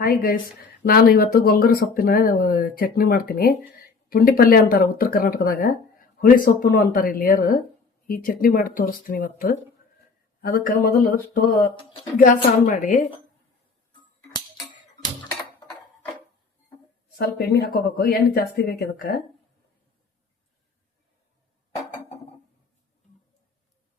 Hi guys, ನಾನು ಇವತ್ತು ಗೊಂಗೂರು ಸೊಪ್ಪಿನ ಚಟ್ನಿ ಮಾಡ್ತೀನಿ. ಪುಂಡಿ ಪಲ್ಯ ಅಂತಾರೆ ಉತ್ತರ ಕರ್ನಾಟಕದಾಗ, ಹುಳಿ ಸೊಪ್ಪು ಅಂತಾರೆ ಇಲ್ಲಿ. ಈ ಚಟ್ನಿ ಮಾಡಿ ತೋರಿಸ್ತೀನಿ ಇವತ್ತು. ಅದಕ್ಕೆ ಮೊದಲು ಗ್ಯಾಸ್ ಆನ್ ಮಾಡಿ ಸ್ವಲ್ಪ ಎಣ್ಣೆ ಹಾಕೋಬೇಕು. ಎಣ್ಣೆ ಜಾಸ್ತಿ ಬೇಕು ಇದಕ್ಕೆ.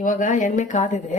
ಇವಾಗ ಎಣ್ಣೆ ಕಾದಿದೆ.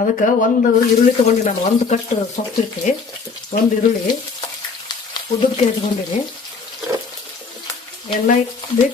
ಅದಕ್ಕೆ ಒಂದು ಈರುಳ್ಳಿ ತಗೊಂಡಿ, ನಾನು ಒಂದು ಕಟ್ಟು ಸೊಪ್ಪಿಟ್ಟು ಒಂದು ಈರುಳ್ಳಿ ಉದ್ದಕ್ಕೆ ಹೆಚ್ಕೊಂಡಿನಿ. ಎಣ್ಣೆ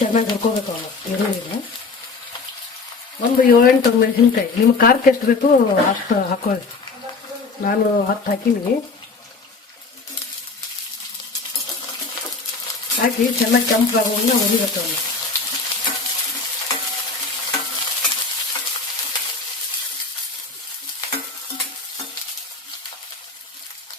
ಚೆನ್ನಾಗಿ ಹುರ್ಕೋಬೇಕು ಅವನು ಈರುಳ್ಳಿನ. ಒಂದು 7-8 ಮೆಣಸಿನ್ಕಾಯಿ, ನಿಮ್ಗೆ ಖಾರಕ್ಕೆ ಎಷ್ಟು ಬೇಕು ಅಷ್ಟು ಹಾಕೊಳ್ಳಿ. ನಾನು 10 ಹಾಕಿನಿ. ಹಾಕಿ ಚೆನ್ನಾಗಿ ಕೆಂಪಾಗೋನ್ನ ಹುರಿಬೇಕು ಅವನು.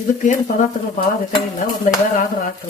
ಇದಕ್ಕೇನು ಪದಾರ್ಥಗಳು ಭಾಳ ಬೇಕಾಗಿಲ್ಲ, ಒಂದು 5-6 ಆದ್ರೆ ಆಯ್ತು.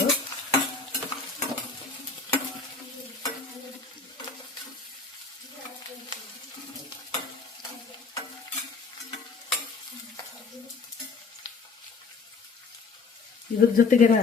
ಇದ್ರ ಜೊತೆಗೇನ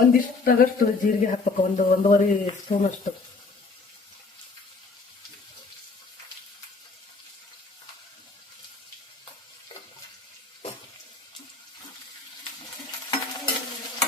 ಒಂದಿಷ್ಟಾಗಷ್ಟು ಜೀರಿಗೆ ಹಾಕ್ಬೇಕು, 1-1.5 ಸ್ಪೂನ್ ಅಷ್ಟು.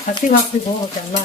ಹಸಿ ವಾಸನೆ ಹೋಗ್ಬೇಕಲ್ಲ.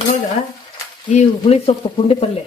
ಇವಾಗ ಈ ಹುಳಿ ಸೊಪ್ಪು ಪುಂಡಿ ಪಲ್ಯ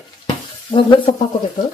ಗೊಂಗೂರು ಸೊಪ್ಪು ಹಾಕೋಬೇಕು.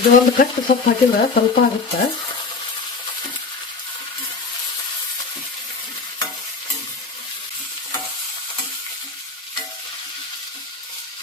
ಇದು ಒಂದು ಕಟ್ಟು ಸೊಪ್ಪು ಹಾಕಿದ್ರೆ ಸ್ವಲ್ಪ ಆಗುತ್ತೆ.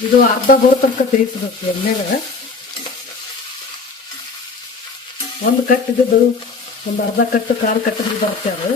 ಇದು ಅರ್ಧ ಬರೋ ತನಕ ಬೇಯಿಸ್ಬೇಕು ಎಣ್ಣೆಗ. ಒಂದು ಕಟ್ಟಿದ್ದು ಒಂದು ಅರ್ಧ ಕಟ್ಟು ಕಾಲು ಕಟ್ಟಿದ್ದು ಬರುತ್ತೆ. ಅದು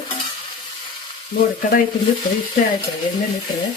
ನೋಡಿ ಕಡಾಯಿ ತುಂಬಿತ್ತು, ಇಷ್ಟೇ ಆಯ್ತು ಎಣ್ಣೆ ಇಟ್ಟರೆ.